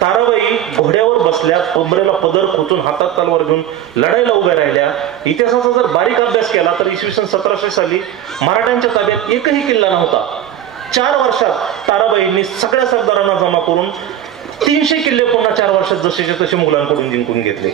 ताराबाई घोड्यावर बसल्या, कमरेला पदर खोचून, हातात तलवार घेऊन लढायला उभ्या राहिल्या. इतिहासाचा जर बारीक अभ्यास केला तर इसवी सन 1700 साली मराठ्यांच्या ताब्यात एकही किल्ला नव्हता. 4 वर्षात ताराबाईंनी सगळ्या सरदारांना जमा करून 300 किल्ले पुन्हा 4 वर्षात जसेच्या तसे मुघलांकडून जिंकून घेतले.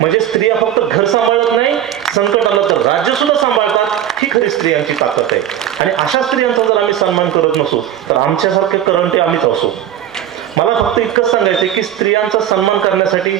म्हणजे स्त्रिया फक्त घर सांभाळत नाही, संकट आलं तर राज्य सुद्धा सांभाळतात. ही खरी स्त्रियांची ताकद आहे. आणि अशा स्त्रियांचा जर आम्ही सन्मान करत नसू तर आमच्यासारखे करंटे आम्हीच असू. मला फक्त इतकंच सांगायचं की स्त्रियांचा सन्मान करण्यासाठी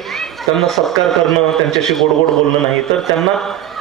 त्यांना सत्कार करणं, त्यांच्याशी गोड गोड बोलणं नाही, तर त्यांना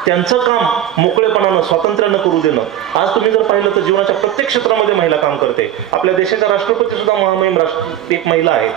त्यांचं काम मोकळेपणानं, स्वातंत्र्यानं करू देणं. आज तुम्ही जर पाहिलं तर जीवनाच्या प्रत्येक क्षेत्रामध्ये महिला काम करते. आपल्या देशाच्या राष्ट्रपती सुद्धा महामहिम एक महिला आहे.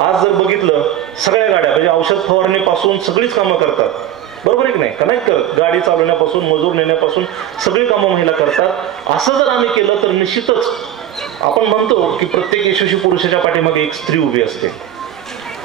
आज जर बघितलं, सगळ्या गाड्या म्हणजे औषध फवारणीपासून सगळीच कामं करतात. बरोबर आहे की नाही? का नाही करत? गाडी चालवण्यापासून, मजूर नेण्यापासून सगळी कामं महिला करतात. असं जर आम्ही केलं तर निश्चितच आपण म्हणतो की प्रत्येक यशस्वी पुरुषाच्या पाठीमागे एक स्त्री उभी असते.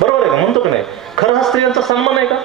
बरोबर आहे का? म्हणतो की नाही? खरं हा स्त्रियांचा सन्मान आहे का?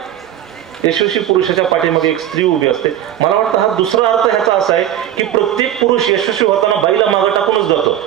यशस्वी पुरुषाच्या पाठीमागे एक स्त्री उभी असते. मला वाटतं हा दुसरा अर्थ ह्याचा असा आहे की प्रत्येक पुरुष यशस्वी होताना बाईला मागं टाकूनच जातो.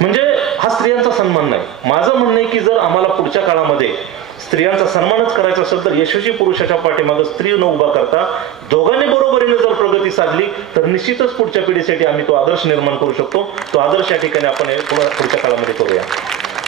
म्हणजे हा स्त्रियांचा सन्मान नाही. माझं म्हणणं आहे की जर आम्हाला पुढच्या काळामध्ये स्त्रियांचा सन्मानच करायचा असेल तर यशस्वी पुरुषाच्या पाठीमागे स्त्री न उभा करता दोघांनी बरोबरीने जर प्रगती साधली तर निश्चितच पुढच्या पिढीसाठी आम्ही तो आदर्श निर्माण करू शकतो. तो आदर्श या ठिकाणी आपण पुढच्या काळामध्ये करूया.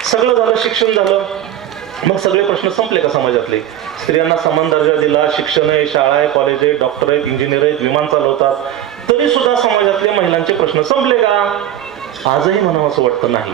सगळं झालं, शिक्षण झालं, मग सगळे प्रश्न संपले का समाजातले? स्त्रियांना समान दर्जा दिला, शिक्षण आहे, शाळा आहे, कॉलेज आहे, डॉक्टर आहेत, इंजिनियर आहेत, विमान चालवतात, तरी सुद्धा समाजातले महिलांचे प्रश्न संपले का? आजही म्हणावं असं वाटतं नाही.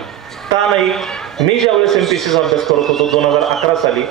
का नाही? मी ज्यावेळेस MPSCचा अभ्यास करत होतो 2011 साली,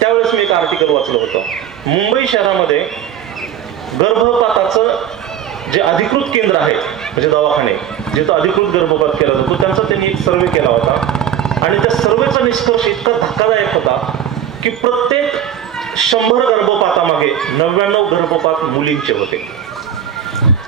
त्यावेळेस मी एक आर्टिकल वाचलं होतं. मुंबई शहरामध्ये गर्भपाताचं जे अधिकृत केंद्र आहे, म्हणजे दवाखाने जिथं अधिकृत गर्भपात केला जातो, त्यांचा त्यांनी एक सर्वे केला होता. आणि त्या सर्वेचा निष्कर्ष इतका धक्कादायक होता की प्रत्येक 100 गर्भपातामागे 99 गर्भपात मुलींचे होते.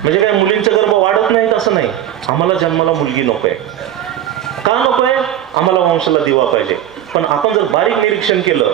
म्हणजे काय, मुलींचे गर्भ वाढत नाहीत असं नाही, आम्हाला जन्माला मुलगी नकोय. का नकोय? आम्हाला वंशाला दिवा पाहिजे. पण आपण जर बारीक निरीक्षण केलं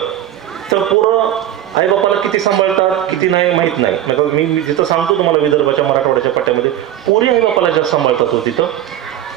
तर पोरं आईबापाला किती सांभाळतात किती नाही माहीत नाही. मी जिथं सांगतो तुम्हाला विदर्भाच्या मराठवाड्याच्या पट्ट्यामध्ये पोरी आईबापाला जास्त सांभाळतात हो. तिथं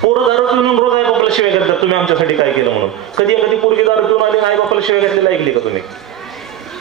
पोरं दारू पिऊन रोज आईबापाला शिवाय घालतात, तुम्ही आमच्यासाठी काय केलं म्हणून. कधी एखादी पोरगी दारू पिऊन आली आईबापाला शिवाय घातलेलं ऐकली का तुम्ही?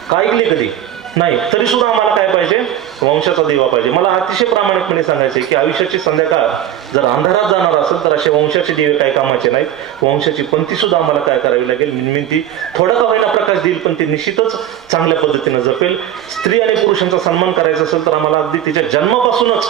काय ऐकली? कधी नाही. तरी सुद्धा आम्हाला काय पाहिजे? वंशाचा दिवा पाहिजे. मला अतिशय प्रामाणिकपणे सांगायचे की आयुष्याची संध्याकाळ जर अंधारात जाणार असेल तर असे वंशाचे दिवे काही कामाचे नाहीत. वंशाची पंथी सुद्धा आम्हाला काय करावी लागेल, ती थोडा का होईना प्रकाश देईल पण ती निश्चितच चांगल्या पद्धतीने जपेल. स्त्री आणि पुरुषांचा सन्मान करायचा असेल तर आम्हाला अगदी तिच्या जन्मापासूनच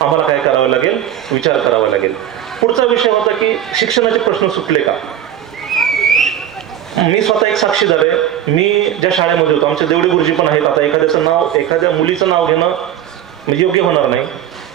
आम्हाला काय करावं लागेल, विचार करावा लागेल. पुढचा विषय होता की शिक्षणाचे प्रश्न सुटले का? मी स्वतः एक साक्षीदार आहे. मी ज्या शाळेमध्ये होतो, आमचे देवडी गुरुजी पण आहेत. आता एखाद्या मुलीचं नाव घेणं म्हणजे योग्य होणार नाही.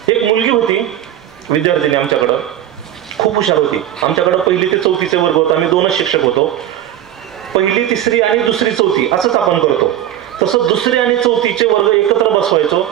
एक मुलगी होती विद्यार्थिनी आमच्याकडं, खूप हुशार होती. आमच्याकडं 1ली ते 4थीचे वर्ग होता. आम्ही 2च शिक्षक होतो. 1ली, 3री आणि 2री, 4थी असंच आपण करतो. तसं 2री आणि 4थीचे वर्ग एकत्र बसवायचो.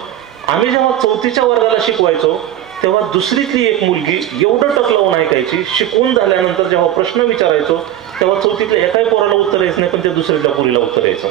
आम्ही जेव्हा 4थीच्या वर्गाला शिकवायचो तेव्हा 2रीतली एक मुलगी एवढं टक लावून ऐकायची. शिकवून झाल्यानंतर जेव्हा प्रश्न विचारायचो तेव्हा 4थीतल्या एकाही पोराला उत्तर यायचं नाही, पण त्या 2रीतल्या पोरीला उत्तर यायचं.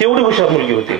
तेवढी हुशार मुलगी होती.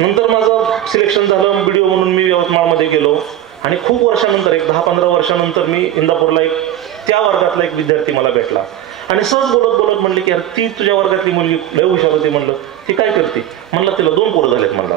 नंतर माझं सिलेक्शन झालं, BDO म्हणून मी यवतमाळमध्ये गेलो आणि खूप वर्षानंतर, एक 10-15 वर्षानंतर मी इंदापूरला एक त्या वर्गातला एक विद्यार्थी मला भेटला आणि सहज बोलत बोलत म्हणले की यार ती तुझ्या वर्गातली मुलगी लय हुशार होती. म्हणलं ती काय करते? म्हणलं तिला 2 पोरं झालेत. म्हणला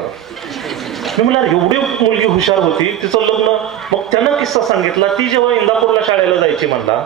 मी म्हणलं एवढी मुलगी हुशार होती, तिचं लग्न. मग त्यानं किस्सा सांगितला, ती जेव्हा इंदापूरला शाळेला जायची म्हणला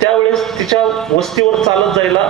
त्यावेळेस तिच्या वस्तीवर चालत जायला,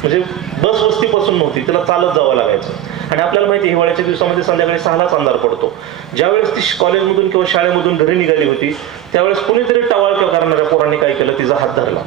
म्हणजे बस वस्तीपासून नव्हती, तिला चालत जावं लागायचं. आणि आपल्याला माहिती आहे हिवाळ्याच्या दिवसामध्ये संध्याकाळी 6लाच अंधार पडतो. ज्यावेळेस ती कॉलेजमधून किंवा शाळेमधून घरी निघाली होती त्यावेळेस कुणीतरी टवाळक्या करणाऱ्या पोरांनी काय केलं, तिचा हात धरला.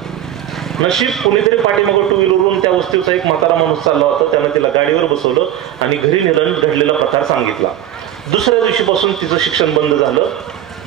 नशीब कुणीतरी पाठीमागं 2 व्हीलरवरून त्या वस्तीचा एक म्हातारा माणूस चालला होता, त्यानं तिला गाडीवर बसवलं आणि घरी नेलं, घडलेला प्रकार सांगितला. दुसऱ्या दिवशीपासून तिचं शिक्षण बंद झालं,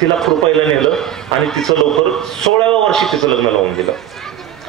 तिला कृपाईला नेलं आणि तिचं लवकर 16व्या वर्षी तिचं लग्न लावून दिलं.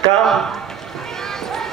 का?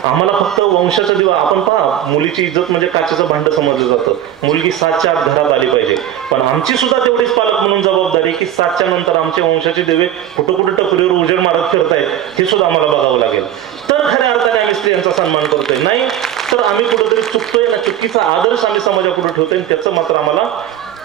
आम्हाला फक्त वंशाचा दिवा, आपण पहा मुलीची इज्जत म्हणजे काचेचं भांड समजलं जातं. मुलगी 7च्या आत घरात आली पाहिजे, पण आमची सुद्धा तेवढीच पालक म्हणून जबाबदारी की 7च्या नंतर आमचे वंशाचे दिवे कुठं कुठं टपरीवर उजेड मारत फिरतायत हे सुद्धा आम्हाला बघावं लागेल. तर खऱ्या अर्थाने आम्ही स्त्रियांचा सन्मान करतोय. नाही तर आम्ही कुठेतरी चुकतोय ना, चुकीचा आदर्श आम्ही समाजापुढे ठेवतोय आणि त्याचं मात्र आम्हाला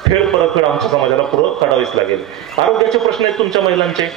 परतफेड आमच्या समाजाला पुढं काढावीच लागेल. आरोग्याचे प्रश्न आहेत तुमच्या महिलांचे.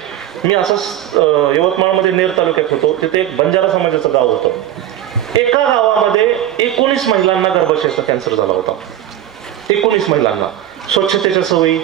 मी असंच यवतमाळमध्ये नेर तालुक्यात होतो, तिथे एक बंजारा समाजाचं गाव होतं. एका गावामध्ये 19 महिलांना गर्भाशयाचा कॅन्सर झाला होता. 19 महिलांना. स्वच्छतेच्या सवयी,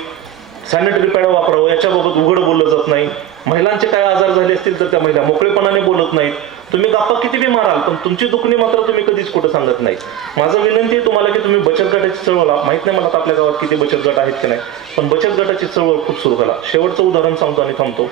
सॅनिटरी पॅड वापरावं याच्याबाबत उघड बोललं जात नाही. महिलांचे काय आजार झाले असतील तर त्या महिला मोकळेपणाने बोलत नाहीत. तुम्ही गप्पा किती बी माराल पण तुमची दुखणी मात्र तुम्ही कधीच कुठं सांगत नाही. माझं विनंती आहे तुम्हाला की तुम्ही बचत गटाची चळवळ, माहित नाही मला आपल्या गावात किती बचत गट आहेत की नाही, पण बचत गटाची चळवळ खूप सुरू करा. शेवटचं उदाहरण सांगतो आणि थांबतो.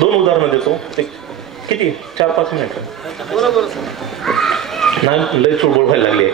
2 उदाहरणं देतो. किती 4-5 मिनिट नाही, लय चुळबुळ व्हायला लागली आहे.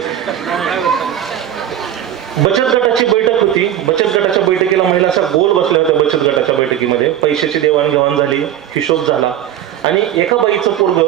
बचत गटाची बैठक होती. बचत गटाच्या बैठकीला महिला अशा गोल बसल्या होत्या. बचत गटाच्या बैठकीमध्ये पैशाची देवाणघेवाण झाली, हिशोब झाला आणि एका बाईचं पोरग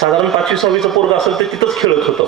साधारण 5वी-6वीचं पोरग असेल ते तिथंच खेळत होतं.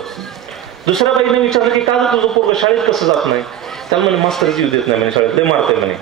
दुसऱ्या बाईने विचारलं की का तुझं पोरग शाळेत कसं जात नाही? त्याला म्हणे मास्तर जीव देत नाही म्हणे, शाळेत लय मारतोय म्हणे.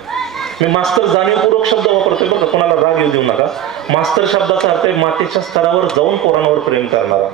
मी मास्तर जाणीवपूर्वक शब्द वापरतोय बरं का, कोणाला राग येऊ देऊ नका. मास्तर शब्दाचा अर्थ आहे मातेच्या स्तरावर जाऊन पोरांवर प्रेम करणारा.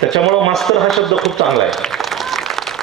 त्याच्यामुळं मास्तर हा शब्द खूप चांगला आहे.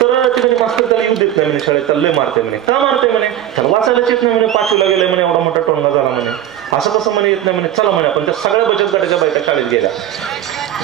तर तिथे मास्तर त्याला येऊ देत नाही म्हणे शाळेत, त्याला लय मारते म्हणे. का मारते म्हणे? त्याला वाचायलाच येत नाही म्हणे, 5वीला गेलाय म्हणे, एवढा मोठा टोंगा झाला म्हणे. असं कसं म्हणे येत नाही म्हणे. चला म्हणे आपण त्या सगळ्या बचत गटाच्या बायका शाळेत गेल्या.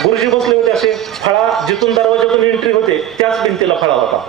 गुरुजी बसले होते असे, फळा जिथून दरवाजातून एंट्री होते त्याच भिंतीला फळा होता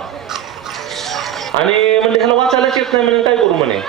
आणि म्हणजे ह्याला वाचायलाच येत नाही म्हणे, काय करू म्हणे.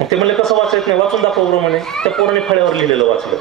मग ते म्हणले कसं वाचायत नाही, वाचून दाखव बरं म्हणे. त्या पोराने फळ्यावर लिहिलेलं वाचलं.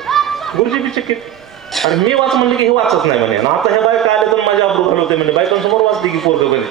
गुरुजी बी चकित. आणि मी वाच म्हणले की हे वाचत नाही म्हणे. आता ह्या बायका आले तर माझ्या अब्रू घालवते म्हणे. बायकांसमोर वाचते की पोरग म्हणे.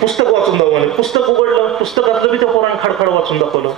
पुस्तक वाचून दाखव म्हणे. पुस्तक उघडलं, पुस्तकातलं बी त्या पोराने खडखड वाचून दाखवलं.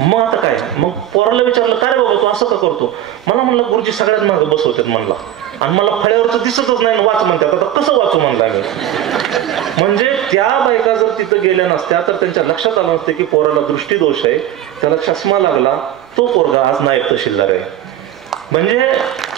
मग आता काय, मग पोराला विचारलं काय रे बाबा तू असं का करतो? मला म्हणलं गुरुजी सगळ्यात मागे बसवतात म्हणला आणि मला फळ्यावरचं दिसतच नाही, वाच म्हणतात. आता कसं वाचू म्हणला मी. म्हणजे त्या बायका जर तिथं गेल्या नसत्या तर त्यांच्या लक्षात आलं नसते की पोराला दृष्टीदोष आहे, त्याला चष्मा लागला, तो पोरगा आज नायब तहसीलदार आहे. म्हणजे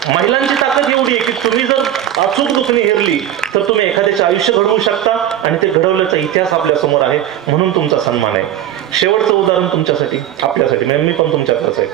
महिलांची ताकद एवढी आहे की तुम्ही जर अचूक दुखणी हेरली तर तुम्ही एखाद्याचे आयुष्य घडवू शकता आणि ते घडवल्याचा इतिहास आपल्या समोर आहे, म्हणून तुमचा सन्मान आहे. शेवटचं उदाहरण तुमच्यासाठी, आपल्यासाठी, मी पण तुमच्याकडच आहे.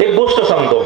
एक गोष्ट सांगतो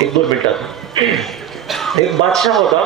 1-2 मिनिटात. एक बादशाह होता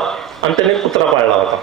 आणि त्याने कुत्रा पाळला होता.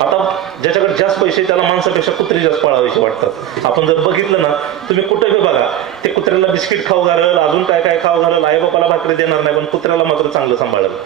आता ज्याच्याकडे जास्त पैसे त्याला माणसापेक्षा कुत्री जास्त पाळावायचे वाटतात. आपण जर बघितलं ना, तुम्ही कुठेही बघा, ते कुत्र्याला बिस्किट खाऊ घालल, अजून काय काय खाऊ घालल, आई बापाला भाकरी देणार नाही, पण कुत्र्याला मात्र चांगलं सांभाळलं.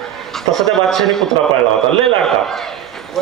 तसा त्या बादशाहाने कुत्रा पाळला होता, लय लाडका.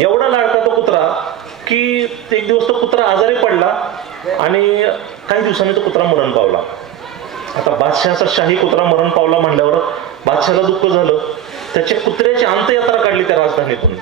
एवढा लाडका तो कुत्रा की एक दिवस तो कुत्रा आजारी पडला आणि काही दिवसांनी तो कुत्रा मरण पावला. आता बादशहाचा शाही कुत्रा मरण पावला म्हणल्यावर बादशहाला दुःख झालं. त्याच्या कुत्र्याची अंत्ययात्रा काढली त्या राजधानीतून.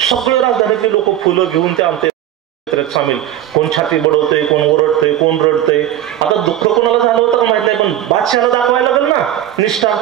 सगळे राजधानीतले लोक फुलं घेऊन त्या अंत्ययात्रेत सामील. कोण छाती बडवतंय, कोण ओरडतंय, कोण रडतंय. आता दुःख कोणाला झालं होतं का माहित नाही, पण बादशहाला दाखवायला लागेल ना निष्ठा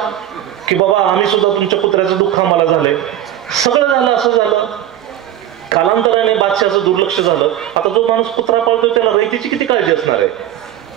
की बाबा आम्ही सुद्धा तुमच्या कुत्र्याचं दुःख आम्हाला झालंय. सगळं झालं, असं झालं. कालांतराने बादशहाचं दुर्लक्ष झालं. आता जो माणूस कुत्रा पाळतोय त्याला रयतेची किती काळजी असणार आहे,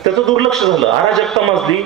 त्याचं दुर्लक्ष झालं. अराजकता माजली.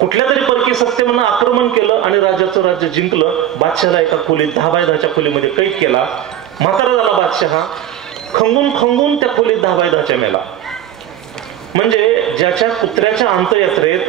कुठल्या तरी परकीय सत्तेनं आक्रमण केलं आणि राज्याचं राज्य जिंकलं. बादशहाला एका खोलीत 10x10च्या खोलीमध्ये कैद केला. म्हातारा झाला बादशहा. खंगून खंगून त्या खोलीत 10x10च्या मेला. म्हणजे ज्याच्या कुत्र्याच्या अंत्ययात्रेत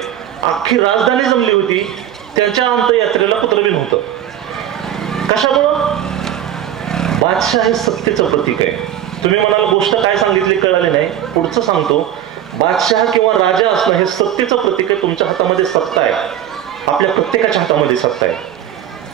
अख्खी राजधानी जमली होती त्याच्या अंत्ययात्रेला कुत्र बी नव्हतं. कशामुळं? बादशाह हे सत्तेचं प्रतीक आहे. तुम्ही म्हणाल गोष्ट काय सांगितली कळाली नाही, पुढचं सांगतो. बादशाह किंवा राजा असणं हे सत्तेचं प्रतीक आहे. तुमच्या हातामध्ये सत्ता आहे. आपल्या प्रत्येकाच्या हातामध्ये सत्ता आहे.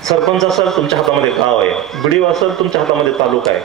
सरपंच असेल तुमच्या हातामध्ये गाव आहे, बीडीओ असेल तुमच्या हातामध्ये तालुका आहे,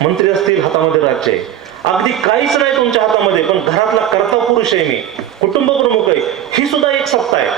मंत्री असतील हातामध्ये राज्य आहे. अगदी काहीच नाही तुमच्या हातामध्ये, पण घरातला कर्ता पुरुष आहे मी, कुटुंब प्रमुख आहे, ही सुद्धा एक सत्ता आहे.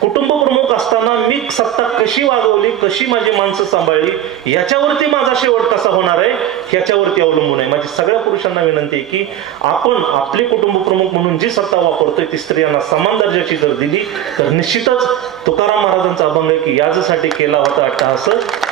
कुटुंब प्रमुख असताना मी सत्ता कशी वागवली, कशी माझी माणसं सांभाळली, याच्यावरती माझा शेवट कसा होणार आहे ह्याच्यावरती अवलंबून आहे. माझी सगळ्या पुरुषांना विनंती आहे की आपण आपले कुटुंब प्रमुख म्हणून जी सत्ता वापरतोय ती स्त्रियांना समान दर्जाची जर दिली तर निश्चितच तुकाराम महाराजांचा अभंग आहे की याजसाठी केला होता अट्टहास,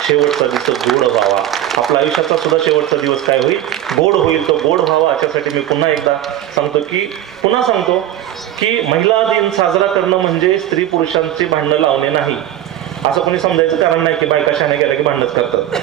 शेवटचा दिवस गोड व्हावा. आपला आयुष्याचा सुद्धा शेवटचा दिवस काय होईल, गोड होईल. तो गोड व्हावा याच्यासाठी मी पुन्हा एकदा सांगतो की महिला दिन साजरा करणं म्हणजे स्त्री पुरुषांची भांडणं लावणे नाही, असं कोणी समजायचं कारण नाही की बायका शाने गेल्या की भांडणच करतात.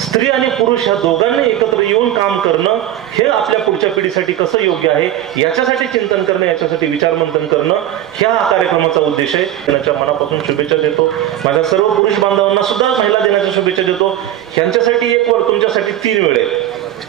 स्त्री आणि पुरुष ह्या दोघांनी एकत्र येऊन काम करणं हे आपल्या पुढच्या पिढीसाठी कसं योग्य आहे याच्यासाठी चिंतन करणं, याच्यासाठी विचारमंथन करणं ह्या कार्यक्रमाचा उद्देश आहे. दिनाच्या मनापासून शुभेच्छा देतो. माझ्या सर्व पुरुष बांधवांना सुद्धा महिला दिनाच्या शुभेच्छा देतो. ह्यांच्यासाठी एक वेळ, तुमच्यासाठी 3 वेळ आहे.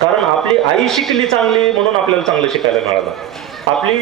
कारण आपली आई शिकली चांगली म्हणून आपल्याला चांगलं शिकायला मिळालं, आपली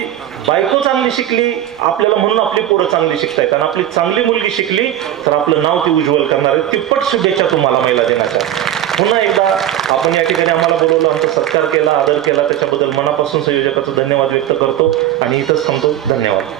बायको चांगली शिकली आपल्याला म्हणून आपली पोरं चांगली शिकतायत, आणि आपली चांगली मुलगी शिकली तर आपलं नाव ती उज्ज्वल करणार आहे. तिप्पट शुभेच्छा तुम्हाला महिला दिनाच्या. पुन्हा एकदा आपण या ठिकाणी आम्हाला बोलवलं, आमचा सत्कार केला, आदर केला, त्याच्याबद्दल मनापासून संयोजकाचा धन्यवाद व्यक्त करतो आणि इथंच थांबतो. धन्यवाद.